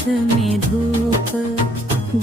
हाथ में धूप,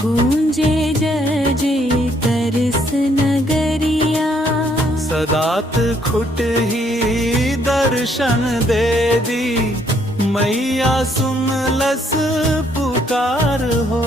गूंजे जय जय तरस नगरिया। सदात खुट ही दर्शन दे दी, मैया सुन लस पुकार हो।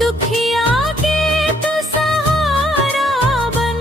दुखिया के तो सहारा बन,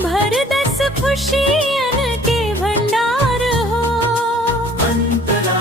भर दस खुशियन के भंडार हो। अंतरा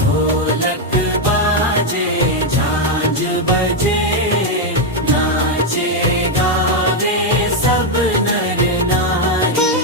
ढोलक बाजे, झांझ बजे, नाचे गावे सब नर नारी।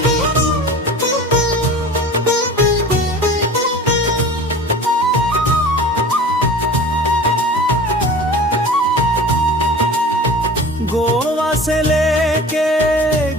गोवा से लेके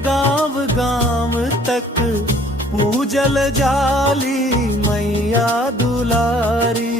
गांव गांव तक पूजल जाली मैया दुलारी।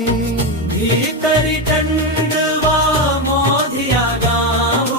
भीतरी टंडवा मोधिया गाँव,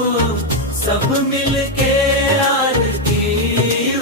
सब मिलके आरती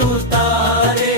उतारे।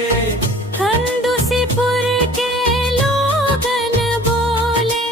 खंडूसीपुर के लोगन बोले,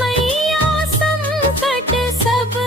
मैया संकट सब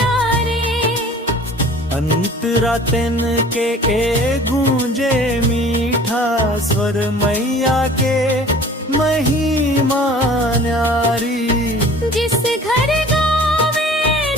टारे। अंतरा तिन के गूंजे मीठा स्वर, मैया के महिमा न्यारी। जिस घर गावे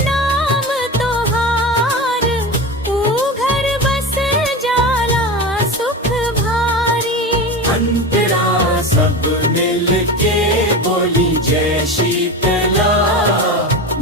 नाम तोहार, तू घर बस जाला सुख भारी। अंतरा सब मिलके बोली जय शीतला,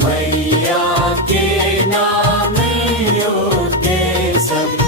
मैया के नाम योगे सब।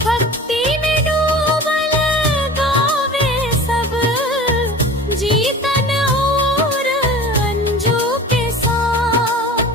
भक्ति में डूबल गावे सब, जीतन और अंजू के साथ।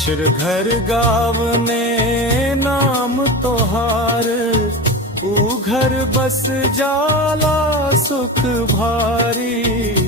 शिरघर गावने नाम तोहार, ऊ घर बस जाला सुख भारी।